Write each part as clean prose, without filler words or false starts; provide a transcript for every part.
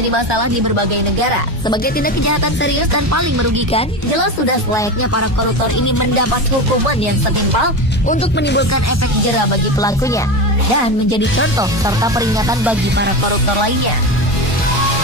menjadi masalah di berbagai negara. Sebagai tindak kejahatan serius dan paling merugikan, jelas sudah selayaknya para koruptor ini mendapat hukuman yang setimpal untuk menimbulkan efek jera bagi pelakunya dan menjadi contoh serta peringatan bagi para koruptor lainnya.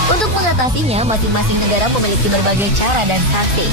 Untuk mengatasinya, masing-masing negara memiliki berbagai cara dan taktik.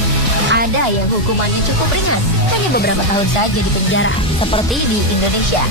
Ada yang hukumannya cukup ringan, hanya beberapa tahun saja di penjara, seperti di Indonesia.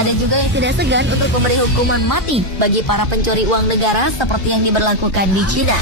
Ada juga yang tidak segan untuk memberi hukuman mati bagi para pencuri uang negara seperti yang diberlakukan di Cina.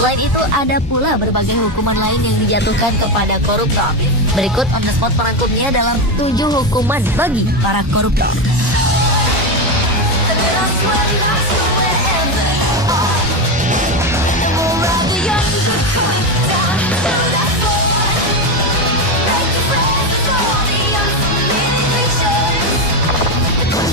Selain itu, ada pula berbagai hukuman lain yang dijatuhkan kepada koruptor. Berikut on the spot perangkumnya dalam 7 hukuman bagi para koruptor.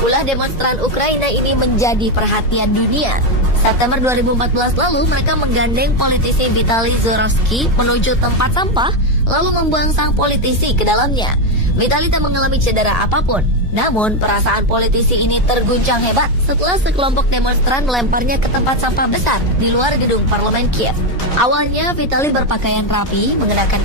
Ulah demonstran Ukraina ini menjadi perhatian dunia. September 2014 lalu, mereka menggandeng politisi Vitaly Zurovsky menuju tempat sampah, lalu membuang sang politisi ke dalamnya. Vitaly tak mengalami cedera apapun. Namun, perasaan politisi ini terguncang hebat setelah sekelompok demonstran melemparnya ke tempat sampah besar di luar gedung parlemen Kiev. Awalnya, Vitaly berpakaian rapi, mengenakan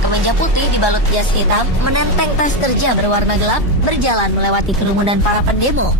kemeja putih dibalut jas hitam, menenteng tas kerja berwarna gelap, berjalan melewati kerumunan para pendemo.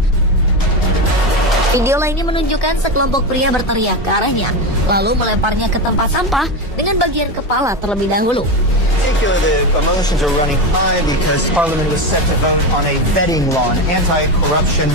Video lainnya menunjukkan sekelompok pria berteriak ke arahnya, lalu melemparnya ke tempat sampah dengan bagian kepala terlebih dahulu. The emotions are running high because Parliament was set to vote on a vetting law, an anti-corruption,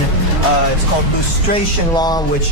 it's called lustration law, which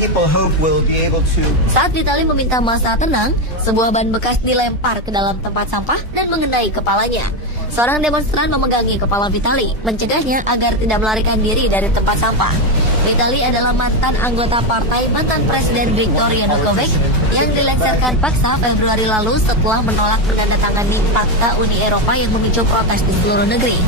people hope will be able to... Saat Vitaly meminta massa tenang, sebuah ban bekas dilempar ke dalam tempat sampah dan mengenai kepalanya. Seorang demonstran memegangi kepala Vitaly, mencegahnya agar tidak melarikan diri dari tempat sampah. Vitaly adalah mantan anggota partai mantan Presiden Viktor Yanukovych yang dilengsarkan paksa Februari lalu setelah menolak menandatangani Fakta Uni Eropa yang memicu protes di seluruh negeri.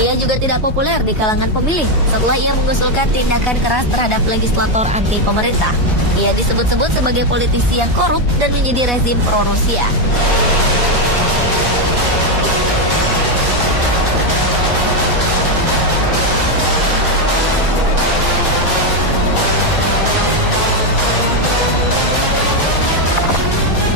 Ia juga tidak populer di kalangan pemilih setelah ia mengusulkan tindakan keras terhadap legislator anti pemerintah. Ia disebut-sebut sebagai politisi yang korup dan menjadi rezim pro-Rusia.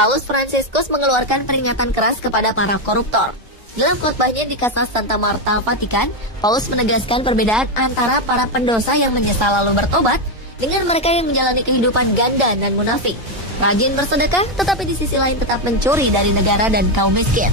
Paus Fransiskus mengeluarkan peringatan keras kepada para koruptor. Dalam khotbahnya di Kasas Santa Marta, Vatikan, Paus menegaskan perbedaan antara para pendosa yang menyesal lalu bertobat dengan mereka yang menjalani kehidupan ganda dan munafik. Rajin bersedekah, tetapi di sisi lain tetap mencuri dari negara dan kaum miskin.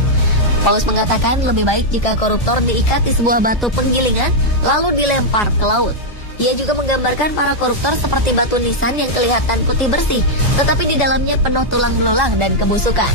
Paus mengatakan lebih baik jika koruptor diikat di sebuah batu penggilingan lalu dilempar ke laut. Ia juga menggambarkan para koruptor seperti batu nisan yang kelihatan putih bersih, tetapi di dalamnya penuh tulang belulang dan kebusukan.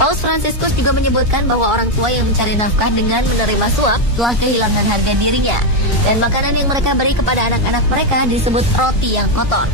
Paus Fransiskus juga menyebutkan bahwa orang tua yang mencari nafkah dengan menerima suap telah kehilangan harga dirinya, dan makanan yang mereka beri kepada anak-anak mereka disebut roti yang kotor.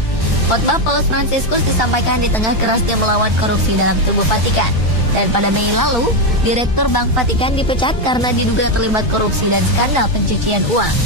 Khotbah Paus Fransiskus disampaikan di tengah kerasnya melawan korupsi dalam tubuh Vatikan. Dan pada Mei lalu, Direktur Bank Vatikan dipecat karena diduga terlibat korupsi dan skandal pencucian uang.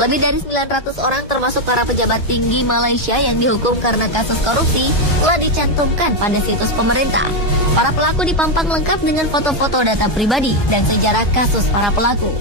Lebih dari 900 orang termasuk para pejabat tinggi Malaysia yang dihukum karena kasus korupsi telah dicantumkan pada situs pemerintah. Para pelaku dipampang lengkap dengan foto-foto data pribadi dan sejarah kasus para pelaku.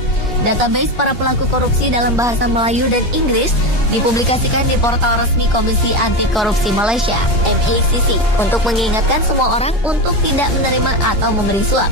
Database para pelaku korupsi dalam bahasa Melayu dan Inggris dipublikasikan di portal resmi Komisi Anti Korupsi Malaysia, MECC, untuk mengingatkan semua orang untuk tidak menerima atau memberi suap.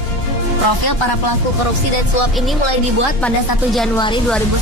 Profil para pelaku korupsi dan suap ini mulai dibuat pada 1 Januari 2010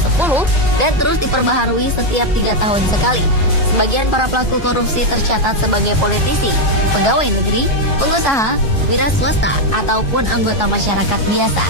dan terus diperbaharui setiap 3 tahun sekali. Sebagian para pelaku korupsi tercatat sebagai politisi, pegawai negeri, pengusaha, wira swasta, ataupun anggota masyarakat biasa.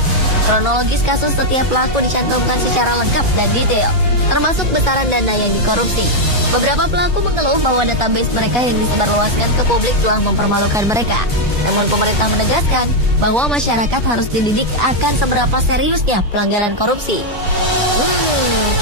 Kronologis kasus setiap pelaku dicantumkan secara lengkap dan detail, termasuk besaran dana yang dikorupsi. Beberapa pelaku mengeluh bahwa database mereka yang disebarluaskan ke publik telah mempermalukan mereka. Namun pemerintah menegaskan bahwa masyarakat harus dididik akan seberapa seriusnya pelanggaran korupsi.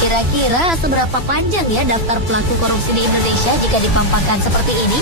Kira-kira seberapa panjang ya daftar pelaku korupsi di Indonesia jika dipampangkan seperti ini?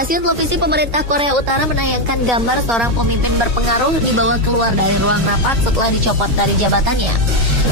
Stasiun televisi pemerintah Korea Utara menayangkan gambar seorang pemimpin berpengaruh dibawa keluar dari ruang rapat setelah dicopot dari jabatannya.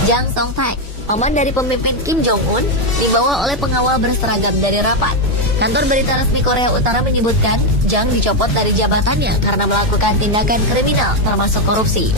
Jang Song-taek, paman dari pemimpin Kim Jong-un, dibawa oleh pengawal berseragam dari rapat. Kantor berita resmi Korea Utara menyebutkan Jang dicopot dari jabatannya karena melakukan tindakan kriminal termasuk korupsi.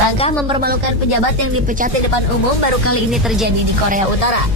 Langkah mempermalukan pejabat yang dipecat di depan umum baru kali ini terjadi di Korea Utara.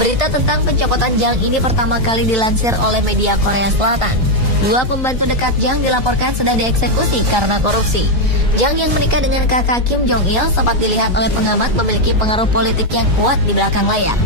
Berita tentang pencopotan Jang ini pertama kali dilansir oleh media Korea Selatan. 2 pembantu dekat Jang dilaporkan sudah dieksekusi karena korupsi. Jang yang menikah dengan kakak Kim Jong-il sempat dilihat oleh pengamat memiliki pengaruh politik yang kuat di belakang layar.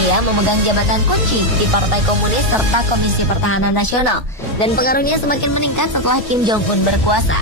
Ia memegang jabatan kunci di Partai Komunis serta Komisi Pertahanan Nasional, dan pengaruhnya semakin meningkat setelah Kim Jong-un berkuasa.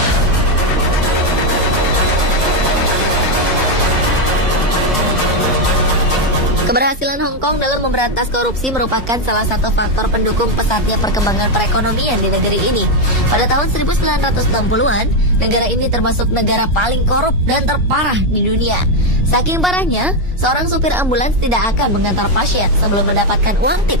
Keberhasilan Hong Kong dalam memberantas korupsi merupakan salah satu faktor pendukung pesatnya perkembangan perekonomian di negeri ini. Pada tahun 1960-an, negara ini termasuk negara paling korup dan terparah di dunia. Saking parahnya, seorang supir ambulans tidak akan mengantar pasien sebelum mendapatkan uang tip.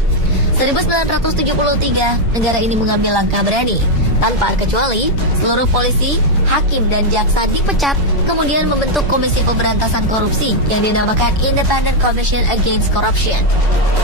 1973, negara ini mengambil langkah berani. Tanpa kecuali, seluruh polisi, hakim, dan jaksa dipecat, kemudian membentuk Komisi Pemberantasan Korupsi yang dinamakan Independent Commission Against Corruption.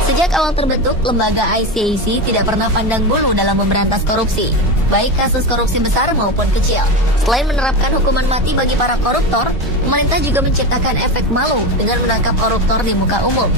Sejak awal terbentuk, lembaga ICAC tidak pernah pandang bulu dalam memberantas korupsi, baik kasus korupsi besar maupun kecil. Selain menerapkan hukuman mati bagi para koruptor, pemerintah juga menciptakan efek malu dengan menangkap koruptor di muka umum.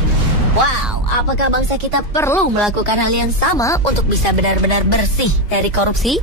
Wow, apakah bangsa kita perlu melakukan hal yang sama untuk bisa benar-benar bersih dari korupsi?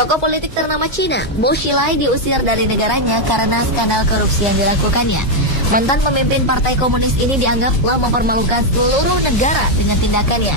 Tokoh politik ternama Cina, Bo Xilai, diusir dari negaranya karena skandal korupsi yang dilakukannya. Mantan pemimpin Partai Komunis ini dianggap telah mempermalukan seluruh negara dengan tindakannya.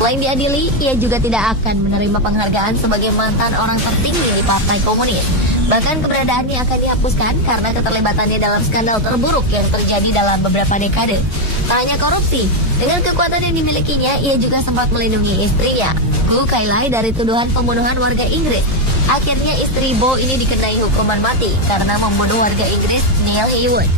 Selain diadili, ia juga tidak akan menerima penghargaan sebagai mantan orang tertinggi di Partai Komunis. Bahkan keberadaannya akan dihapuskan karena keterlibatannya dalam skandal terburuk yang terjadi dalam beberapa dekade. Tak hanya korupsi, dengan kekuatan yang dimilikinya, ia juga sempat melindungi istrinya, Gu Kailai, dari tuduhan pembunuhan warga Inggris. Akhirnya istri Bo ini dikenai hukuman mati karena membunuh warga Inggris Neil Heywood.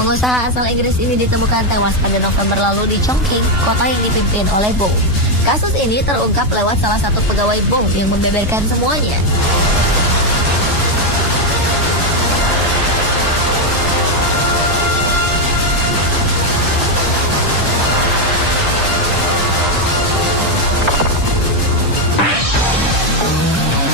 Pengusaha asal Inggris ini ditemukan tewas pada November lalu di Chongqing, kota yang dipimpin oleh Bo. Kasus ini terungkap lewat salah satu pegawai Bo yang membeberkan semuanya.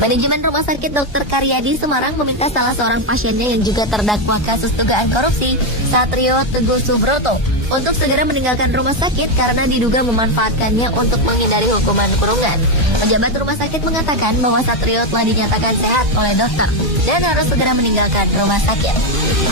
Manajemen Rumah Sakit Dr. Karyadi Semarang meminta salah seorang pasiennya yang juga terdakwa kasus dugaan korupsi, Satrio Teguh Subroto, untuk segera meninggalkan rumah sakit karena diduga memanfaatkannya untuk menghindari hukuman kurungan. Pejabat rumah sakit mengatakan bahwa Satrio telah dinyatakan sehat oleh dokter dan harus segera meninggalkan rumah sakit.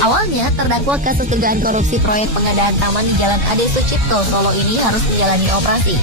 Awalnya, terdakwa kasus dugaan korupsi proyek pengadaan taman di Jalan Ade Sucipto, Solo ini harus menjalani operasi.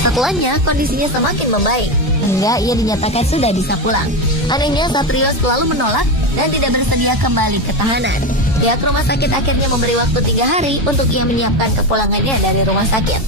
Setelahnya, kondisinya semakin membaik, hingga ia dinyatakan sudah bisa pulang. Anehnya, Satrio selalu menolak dan tidak bersedia kembali ke tahanan. Pihak rumah sakit akhirnya memberi waktu 3 hari untuk ia menyiapkan kepulangannya dari rumah sakit.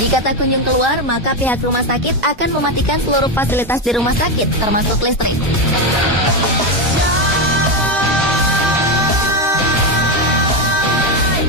Jika tak kunjung keluar, maka pihak rumah sakit akan mematikan seluruh fasilitas di rumah sakit, termasuk listrik.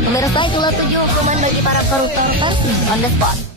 Pemirsa, itulah 7 hukuman bagi para koruptor versi On The Spot.